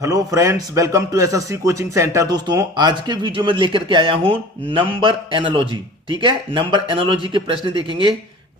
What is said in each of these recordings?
Hello friends, welcome to SSC coaching centre. दोस्तों, आज के वीडियो में लेकर के आया हूं नंबर एनालॉजी। ठीक है, नंबर एनालॉजी के प्रश्न देखेंगे।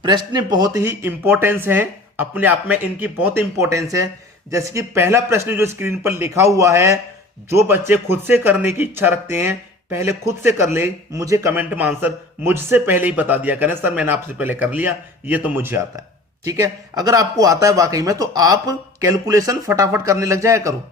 प्रश्न बहुत ही इंपॉर्टेंस है, अपने आप में इनकी बहुत इंपॉर्टेंस है। जैसे कि पहला प्रश्न जो स्क्रीन पर लिखा हुआ है, जो बच्चे खुद से करने की इच्छा रखते हैं पहले खुद से कर ले, मुझे कमेंट में आंसर मुझसे पहले ही बता दिया करें, सर मैंने आपसे पहले कर लिया, ये तो मुझे आता है। ठीक है, अगर आपको आता है वाकई में तो आप कैलकुलेशन फटाफट करने लग जाया करो।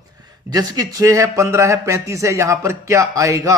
जैसे कि 6 है, 15 है, 35 है, यहां पर क्या आएगा?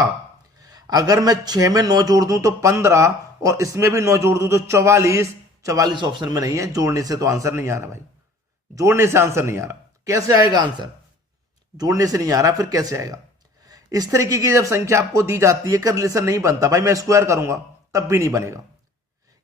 अगर मैं 6 में 9 जोड़ दूं तो 15 और इसमें भी 9 जोड़ दूं तो 44। 44 ऑप्शन में नहीं है, जोड़ने से तो आंसर नहीं आ रहा भाई, जोड़ने से आंसर नहीं आ रहा। कैसे आएगा आंसर? जोड़ने से नहीं आ रहा, फिर कैसे आएगा? इस तरीके की जब संख्या आपको दी जाती है कि रिलेशन नहीं बनता, भाई मैं स्क्वायर करूंगा तब भी नहीं बनेगा,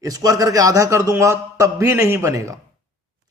स्क्वायर करके आधा कर दूंगा तब भी नहीं बनेगा,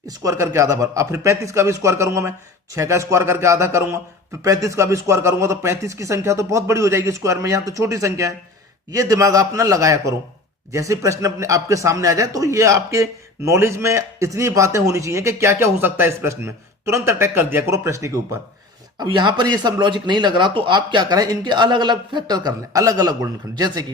स्क्वायर करके आधा पर। अब फिर 35 का भी स्क्वायर करूंगा, मैं 6 का स्क्वायर करके आधा करूंगा, फिर 35 का भी स्क्वायर करूंगा तो 35 की संख्या तो बहुत बड़ी हो जाएगी स्क्वायर में, यहां तो छोटी संख्या है। ये दिमाग आप ना लगाया करो, जैसे प्रश्न अपने आपके सामने आ जाए तो ये आपके नॉलेज में इतनी बातें होनी चाहिए कि क्या क्या हो सकता है इस प्रश्न में, तुरंत अटैक कर दिया करो प्रश्न के ऊपर। अब यहां पर ये सब लॉजिक नहीं लग रहा तो आप क्या करें, इनके अलग अलग फैक्टर कर लें, अलग अलग गुणनखंड। जैसे कि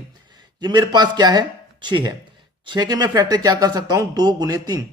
ये मेरे पास क्या है, 6 है, 6 के मैं फैक्टर क्या कर सकता हूं, 2 गुने 3,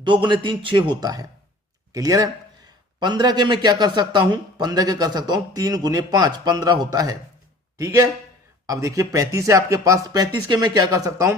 2 गुने 3 6 होता है, क्लियर है। 15 के मैं क्या कर सकता हूं, 15 के कर सकता हूं 3 गुने 5, 15 होता है, ठीक है। अब देखिए 35 है आपके पास, 35 के मैं क्या कर सकता हूं,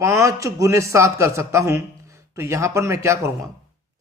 5 गुने 7 कर सकता हूं। तो यहां पर मैं क्या करूंगा,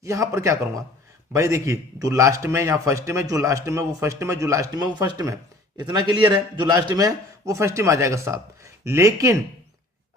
यहां पर क्या करूंगा भाई, देखिए जो लास्ट में या फर्स्ट में, जो लास्ट में वो फर्स्ट में, जो लास्ट में वो फर्स्ट में, इतना क्लियर है। जो लास्ट में वो फर्स्ट में आ जाएगा 7। लेकिन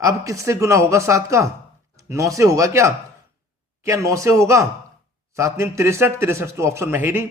अब किससे गुना होगा 7 का, 9 से होगा क्या? क्या 9 से होगा? 7 × 63, 63 तो ऑप्शन में है ही नहीं।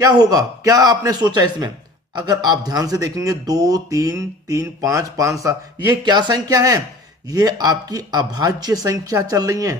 क्या होगा, क्या आपने सोचा इसमें? अगर आप ध्यान से देखेंगे 2 3 3 5 5 7, ये क्या संख्या है? ये आपकी अभाज्य संख्या चल रही है,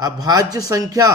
अभाज्य संख्या।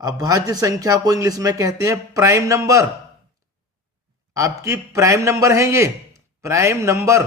अभाज्य संख्या को इंग्लिश में कहते हैं प्राइम नंबर, आपकी प्राइम नंबर है ये, प्राइम नंबर।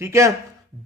ठीक है,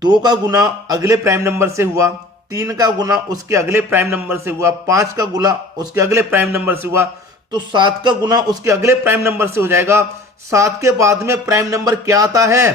2 का गुना अगले प्राइम नंबर से हुआ, 3 का गुना उसके अगले प्राइम नंबर से हुआ, 5 का गुना उसके अगले प्राइम नंबर से हुआ, तो 7 का गुना उसके अगले प्राइम नंबर से हो जाएगा। 7 के बाद में प्राइम नंबर क्या आता है,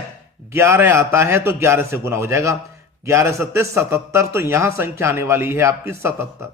11 आता है, तो 11 से गुना हो जाएगा। 11 सत्ते 77, तो यहां संख्या आने वाली है आपकी 77,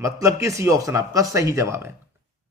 मतलब कि सी ऑप्शन आपका सही जवाब है।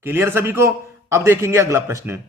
क्लियर सभी को? अब देखेंगे अगला प्रश्न।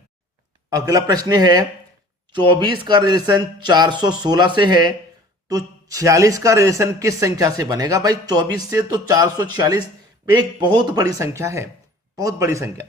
अगला प्रश्न है 24 का रिलेशन 416 से है, तो 46 का रिलेशन किस संख्या से बनेगा? भाई 24 से तो 446 एक बहुत बड़ी संख्या है, बहुत बड़ी संख्या।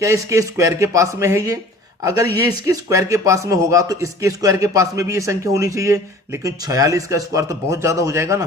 क्या इसके स्क्वायर के पास में है ये? अगर ये इसके स्क्वायर के पास में होगा तो इसके स्क्वायर के पास में भी ये संख्या होनी चाहिए, लेकिन 46 का स्क्वायर तो बहुत ज्यादा हो जाएगा ना,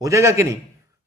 हो जाएगा कि नहीं?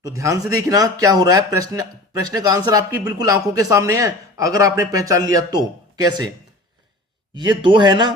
तो ध्यान से देखना क्या हो रहा है। प्रश्न का आंसर आपकी बिल्कुल आंखों के सामने है, अगर आपने पहचान लिया तो। कैसे? ये 2 है ना,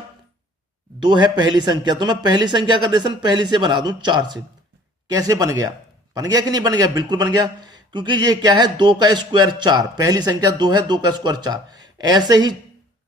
2 है पहली संख्या, तो मैं पहली संख्या का रिलेशन पहली से बना दूं 4 से। कैसे बन गया? बन गया कि नहीं बन गया? बिल्कुल बन गया, क्योंकि ये क्या है, 2 का स्क्वायर 4, पहली संख्या 2 है, 2 का स्क्वायर 4। ऐसे ही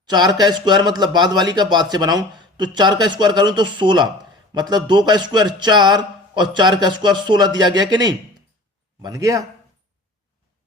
4 का स्क्वायर मतलब बाद वाली का बाद से बनाऊं तो 4 का स्क्वायर करूं तो 16, मतलब 2 का स्क्वायर 4 और 4 का स्क्वायर 16 दिया गया कि नहीं? बन गया,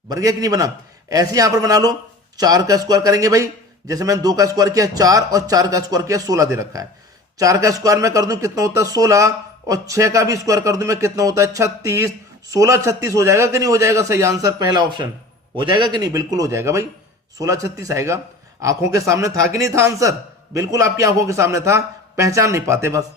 बन गया कि नहीं बना? ऐसे यहां पर बना लो, 4 का स्क्वायर करेंगे भाई, जैसे मैंने 2 का स्क्वायर किया 4 और 4 का स्क्वायर किया 16 दे रखा है। 4 का स्क्वायर में कर दूं कितना होता है 16, और 6 का भी स्क्वायर कर दूं मैं कितना होता है 36। 16 36 हो जाएगा कि नहीं हो जाएगा? सही आंसर पहला ऑप्शन हो जाएगा कि नहीं? बिल्कुल हो जाएगा भाई, 16 36 आएगा। आंखों के सामने था कि नहीं था आंसर? बिल्कुल आपकी आंखों के सामने था, पहचान नहीं पाते बस।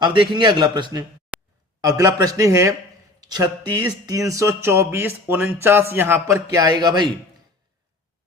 अब देखेंगे अगला प्रश्न। अगला प्रश्न है 36 324 49, यहां पर क्या आएगा भाई?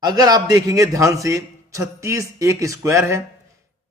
अगर आप देखेंगे ध्यान से, 36 एक स्क्वायर है,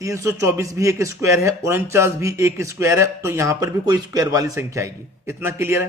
324 भी एक स्क्वायर है, 49 भी एक स्क्वायर है, तो यहां पर भी कोई स्क्वायर वाली संख्या आएगी, इतना क्लियर है।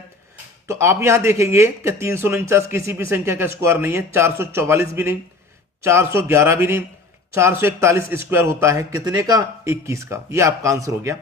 तो आप यहां देखेंगे कि 349 किसी भी संख्या का स्क्वायर नहीं है, 444 भी नहीं, 411 भी नहीं, 441 स्क्वायर होता है कितने का? 21 का। ये आपका आंसर हो गया।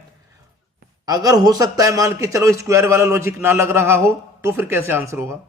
अगर हो सकता है मान के चलो स्क्वायर वाला लॉजिक ना लग रहा हो तो फिर कैसे आंसर होगा?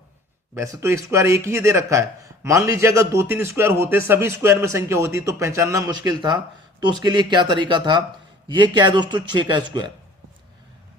वैसे तो स्क्वायर एक ही दे रखा है, मान लीजिए अगर 2 3 स्क्वायर होते, सभी स्क्वायर में संख्या होती तो पहचानना मुश्किल था, तो उसके लिए क्या तरीका था? ये क्या है दोस्तों, 6 का स्क्वायर,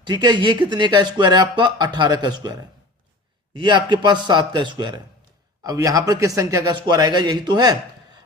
ठीक है। ये कितने का स्क्वायर है आपका? 18 का स्क्वायर है। ये आपके पास 7 का स्क्वायर है। अब यहां पर किस संख्या का स्क्वायर आएगा, यही तो है।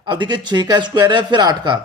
अब देखिए 6 का स्क्वायर है फिर 8 का,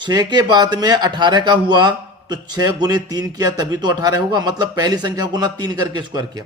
6 के बाद में 18 का हुआ तो 6 गुने 3 किया तभी तो 18 होगा, मतलब पहली संख्या गुना 3 करके स्क्वायर किया।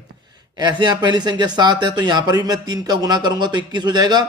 ऐसे यहां पहली संख्या 7 है तो यहां पर भी मैं 3 का गुना करूंगा तो 21 हो जाएगा।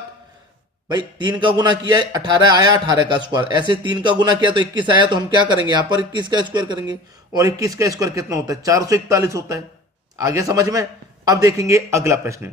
भाई 3 का गुना किया 18 आया, 18 का स्क्वायर, ऐसे 3 का गुना किया तो 21 आया, तो हम क्या करेंगे यहां पर 21 का स्क्वायर करेंगे, और 21 का स्क्वायर कितना होता है 441 होता है। आगे समझ में। अब देखेंगे अगला प्रश्न।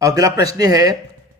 अगला प्रश्न है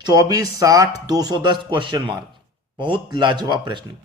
24 60 210 क्वेश्चन मार्क। बहुत लाजवाब प्रश्न।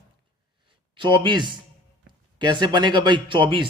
24 कैसे बनेगा भाई 24,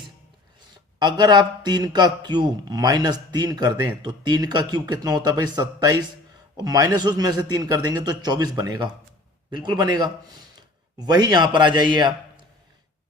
अगर आप 3 का क्यूब माइनस 3 कर दें तो 3 का क्यूब कितना होता है भाई 27, और माइनस उसमें से 3 कर देंगे तो 24 बनेगा, बिल्कुल बनेगा। वही यहां पर आ जाइए आप,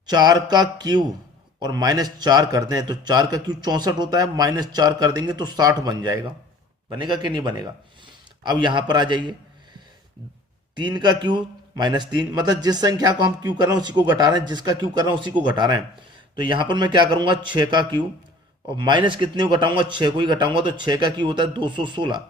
4 का क्यूब और माइनस 4 कर दें तो 4 का क्यूब 64 होता है, माइनस 4 कर देंगे तो 60 बन जाएगा। बनेगा कि नहीं बनेगा। अब यहां पर आ जाइए, 3 का क्यूब माइनस 3, मतलब जिस संख्या को हम क्यू कर रहे हैं उसी को घटा रहे हैं, जिसका क्यू कर रहे हैं उसी को घटा रहे हैं। तो यहां पर मैं क्या करूंगा 6 का क्यूब और माइनस कितने को घटाऊंगा 6 को ही घटाऊंगा, तो 6 का क्यूब होता है 216,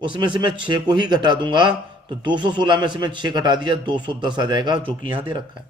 उसमें से मैं 6 को ही घटा दूंगा तो 216 में से मैं 6 घटा दिया 210 आ जाएगा, जो कि यहां दे रखा है।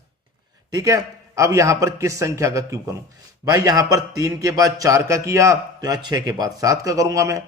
ठीक है। अब यहां पर किस संख्या का क्यूब करूं भाई, यहां पर 3 के बाद 4 का किया तो यहां 6 के बाद 7 का करूंगा मैं,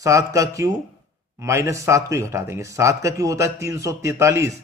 7 का क्यूब माइनस 7 को ही घटा देंगे, 7 का क्यूब होता है 343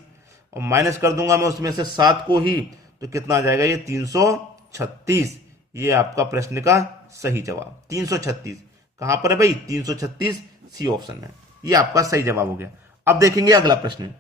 और माइनस कर दूंगा मैं उसमें से 7 को ही, तो कितना आ जाएगा ये 336। ये आपका प्रश्न का सही जवाब 336। कहां पर है भाई 336, सी ऑप्शन में, ये आपका सही जवाब हो गया। अब देखेंगे अगला प्रश्न।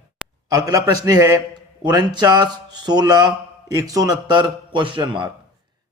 अगला प्रश्न है 49 16 169 क्वेश्चन मार्क।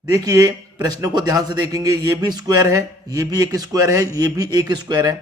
देखिए प्रश्न को ध्यान से देखेंगे, ये भी स्क्वायर है, ये भी एक स्क्वायर है, ये भी एक स्क्वायर है।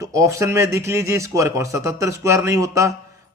तो ऑप्शन में देख लीजिए स्क्वायर कौन, 77 स्क्वायर नहीं होता,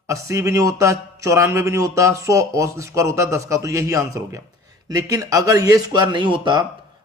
80 भी नहीं होता, 94 भी नहीं होता, 100 स्क्वायर होता 10 का, तो यही आंसर हो गया। लेकिन अगर ये स्क्वायर नहीं होता,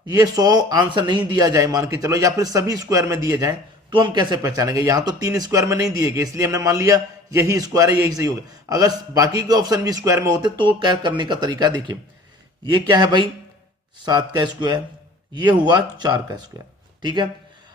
ये 100 आंसर नहीं दिया जाए मान के चलो, या फिर सभी स्क्वायर में दिए जाए, तो हम कैसे पहचानेंगे। यहां तो 3 स्क्वायर में नहीं दिए गए, इसलिए हमने मान लिया यही स्क्वायर है, यही सही हो गया। अगर बाकी के ऑप्शन भी स्क्वायर में होते तो क्या करने का तरीका देखिए, ये क्या है भाई 7 का स्क्वायर, ये हुआ 4 का स्क्वायर। ठीक है।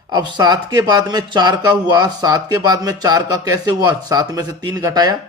अब 7 के बाद में 4 का हुआ, 7 के बाद में 4 का कैसे हुआ, 7 में से 3 घटाया,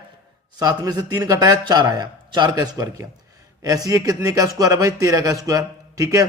7 में से 3 घटाया 4 आया, 4 का स्क्वायर किया। ऐसे ये कितने का स्क्वायर है भाई 13 का स्क्वायर। ठीक है।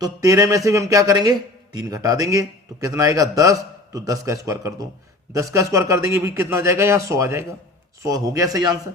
तो 13 में से भी हम क्या करेंगे 3 घटा देंगे तो कितना आएगा 10, तो 10 का स्क्वायर कर दो, 10 का स्क्वायर कर देंगे भी कितना आ जाएगा यहां 100 आ जाएगा, 100 हो गया सही आंसर।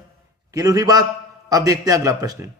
क्लियर हुई बात। अब देखते हैं अगला प्रश्न।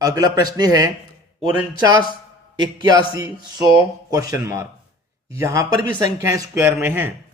अगला प्रश्न है 49 81 100 क्वेश्चन मार्क। यहां पर भी संख्याएं स्क्वायर में हैं।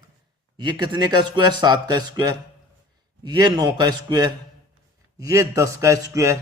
ये कितने का स्क्वायर 7 का स्क्वायर, ये 9 का स्क्वायर, ये 10 का स्क्वायर।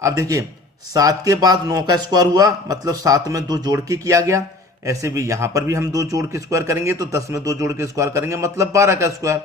अब देखिए 7 के बाद 9 का स्क्वायर हुआ, मतलब 7 में 2 जोड़ के किया गया। ऐसे भी यहां पर भी हम 2 जोड़ के स्क्वायर करेंगे तो 10 में 2 जोड़ के स्क्वायर करेंगे, मतलब 12 का स्क्वायर।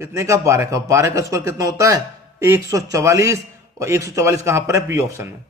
कितने का 12 का, 12 का स्क्वायर कितना होता है 144, और 144 कहां पर है बी ऑप्शन में।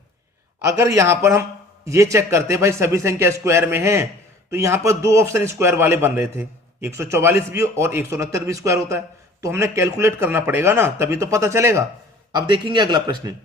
अगर यहां पर हम ये चेक करते भाई सभी संख्या स्क्वायर में है, तो यहां पर 2 ऑप्शन स्क्वायर वाले बन रहे थे, 144 भी और 169 भी स्क्वायर होता है, तो हमने कैलकुलेट करना पड़ेगा ना, तभी तो पता चलेगा। अब देखेंगे अगला प्रश्न।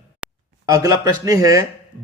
अगला प्रश्न है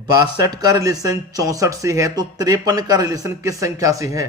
62 का रिलेशन 64 से है, तो 53 का रिलेशन किस संख्या से है।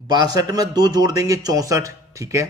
62 में 2 जोड़ देंगे 64, ठीक है।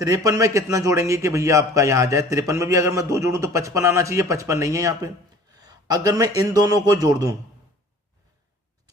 53 में कितना जोड़ेंगे कि भैया आपका यहां आ जाए, 53 में भी अगर मैं 2 जोड़ूं तो 55 आना चाहिए, 55 नहीं है यहां पे। अगर मैं इन दोनों को जोड़ दूं,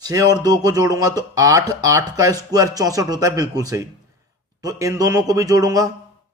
6 और 2 को जोड़ूंगा तो 8, 8 का स्क्वायर 64 होता है, बिल्कुल सही। तो इन दोनों को भी जोड़ूंगा,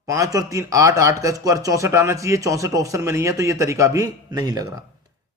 5 और 3 8, 8 का स्क्वायर 64 आना चाहिए, 64 ऑप्शन में नहीं है, तो ये तरीका भी नहीं लग रहा।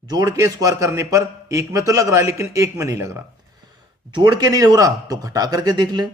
जोड़ के स्क्वायर करने पर एक में तो लग रहा है लेकिन एक में नहीं लग रहा। जोड़ के नहीं हो रहा तो घटा करके देख ले,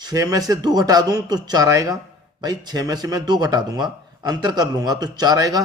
6 में से 2 घटा दूं तो 4 आएगा। भाई 6 में से मैं 2 घटा दूंगा, अंतर कर लूंगा तो 4 आएगा,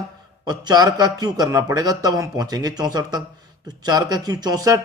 और 4 का क्यू करना पड़ेगा तब हम पहुंचेंगे 64 तक। तो 4 का क्यू 64,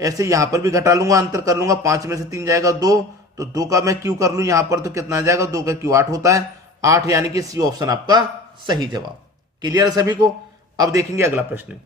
ऐसे यहां पर भी घटा लूंगा, अंतर कर लूंगा, 5 में से 3 जाएगा 2, तो 2 का मैं क्यू कर लूं यहां पर तो कितना आ जाएगा, 2 का क्यू 8 होता है, 8 यानी कि सी ऑप्शन आपका सही जवाब। क्लियर है सभी को। अब देखेंगे अगला प्रश्न।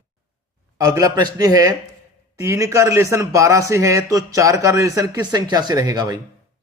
अगला प्रश्न है 3 का रिलेशन 12 से है, तो 4 का रिलेशन किस संख्या से रहेगा भाई,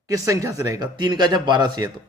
किस संख्या से रहेगा। 3 का जब 12 से है तो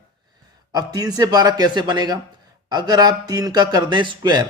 अब 3 से 12 कैसे बनेगा। अगर आप 3 का कर दें स्क्वायर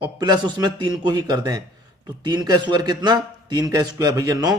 और प्लस उसमें 3 को ही कर दें, तो 3 का स्क्वायर कितना, 3 का स्क्वायर भैया 9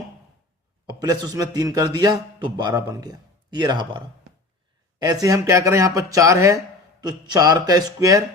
और प्लस उसमें 3 कर दिया तो 12 बन गया, ये रहा 12। ऐसे हम क्या करें, यहां पर 4 है तो 4 का स्क्वायर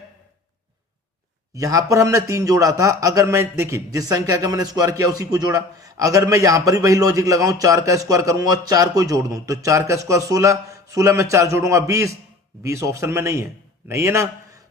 यहां पर हमने 3 जोड़ा था, अगर मैं देखिए जिस संख्या का मैंने स्क्वायर किया उसी को जोड़ा। अगर मैं यहां पर भी वही लॉजिक लगाऊं, 4 का स्क्वायर करूंगा और 4 को जोड़ दूं, तो 4 का स्क्वायर 16, 16 में 4 जोड़ूंगा 20, 20 ऑप्शन में नहीं है, नहीं है ना।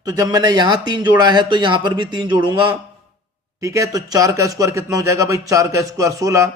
तो जब मैंने यहां 3 जोड़ा है तो यहां पर भी 3 जोड़ूंगा, ठीक है। तो 4 का स्क्वायर कितना हो जाएगा भाई, 4 का स्क्वायर 16,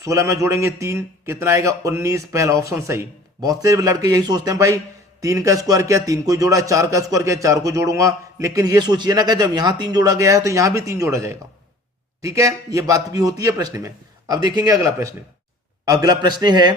16 में जोड़ेंगे 3, कितना आएगा 19, पहला ऑप्शन सही। बहुत से लड़के यही सोचते हैं भाई 3 का स्क्वायर किया 3 को जोड़ा, 4 का स्क्वायर किया 4 को जोड़ूंगा, लेकिन ये सोचिए ना कि जब यहां 3 जोड़ा गया है तो यहां भी 3 जोड़ा जाएगा, ठीक है। ये बात भी होती है प्रश्न में। अब देखेंगे अगला प्रश्न। अगला प्रश्न है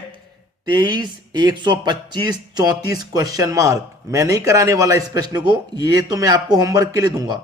23, 125, 34 क्वेश्चन मार्क। मैं नहीं कराने वाला इस प्रश्न को, ये तो मैं आपको होमवर्क के लिए दूंगा।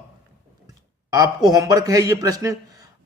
आपको होमवर्क है ये प्रश्न,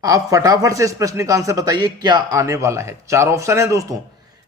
आप फटाफट से इस प्रश्न का आंसर बताइए क्या आने वाला है। 4 ऑप्शन है दोस्तों,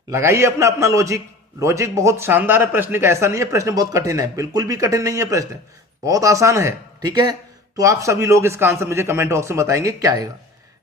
लगाइए अपना अपना लॉजिक। लॉजिक बहुत शानदार है प्रश्न का, ऐसा नहीं है प्रश्न बहुत कठिन है, बिल्कुल भी कठिन नहीं है प्रश्न, बहुत आसान है, ठीक है। तो आप सभी लोग इसका आंसर मुझे कमेंट बॉक्स में बताएंगे क्या आएगा,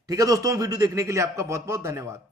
ठीक है दोस्तों। वीडियो देखने के लिए आपका बहुत बहुत धन्यवाद।